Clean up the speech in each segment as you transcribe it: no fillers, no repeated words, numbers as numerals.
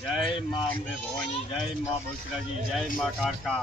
જય મા અંબે ભવાની, જય મા બહુચરાજી, જય મા કારકા,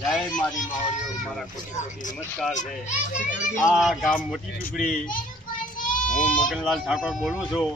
જય મારી માવડીઓ. મારા કોટી કોટી નમસ્કાર છે. આ ગામ મોટી પીપળી, હું મગનલાલ ઠાકોર બોલું છું.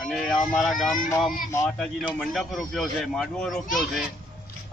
અને આ મારા ગામમાં માતાજીનો મંડપ રોપ્યો છે, માંડવો રોપ્યો છે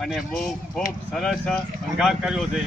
અને બહુ ખૂબ સરસ શણગાર કર્યો છે.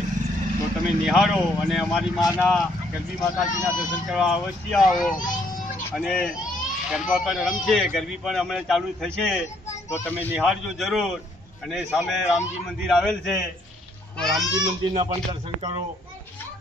તો તમે નિહાળો અને અમારી માના ગરબી માતાજીના દર્શન કરવા અવશ્ય આવો. અને ગરબા પણ રમશે, ગરબી પણ હમણાં ચાલુ થશે, તો તમે નિહાળજો જરૂર. અને સામે રામજી મંદિર આવેલ છે, તો રામજી મંદિરના પણ દર્શન કરો.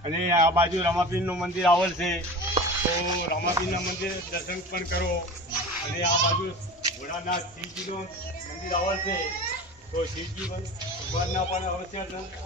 અને આ બાજુ રામાપીરનું મંદિર આવેલ છે, તો રામાપીરના મંદિર દર્શન પણ કરો. અને આ બાજુ ભોળાનાથ શિવજીનું મંદિર આવેલ છે, તો શિવજી ભગવાનના પણ અવશ્ય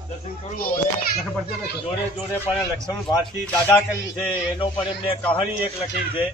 દર્શન કરો. અને જોડે જોડે પણ લક્ષ્મણ ભારતી દાદા કરી છે, એનો પણ એમને કહાણી એક લખી છે.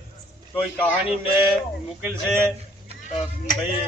તો એ કહાણી મેં મૂકેલ છે, ભાઈ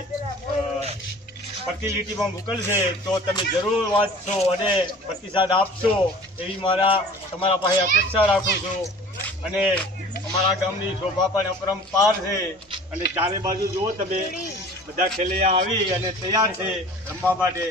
ફર્ટિલિટીમાં મૂકેલ છે, તો તમે જરૂર વાંચશો અને પ્રતિસાદ આપશો એવી તમારા પાસે અપેક્ષા રાખું છું. અને અમારા ગામની શોભા પણ અપરંપાર છે. અને ચારે બાજુ જુઓ તમે, બધા ખેલૈયા આવી અને તૈયાર છે રમવા માટે.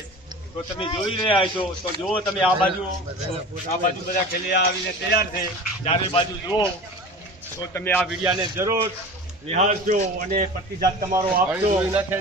તો તમે જોઈ રહ્યા છો, તો જુઓ તમે આ બાજુ બધા ખેલૈયા આવીને તૈયાર છે. ચારે બાજુ જુઓ, તો તમે આ વિડીયાને જરૂર નિહાળજો અને પ્રતિસાદ તમારો આપજો.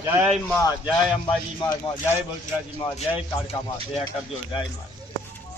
જય માં, જય અંબાજી માં, જય બહુચરાજી માં, જય કાળકા માં, જય કરજો. જય માં.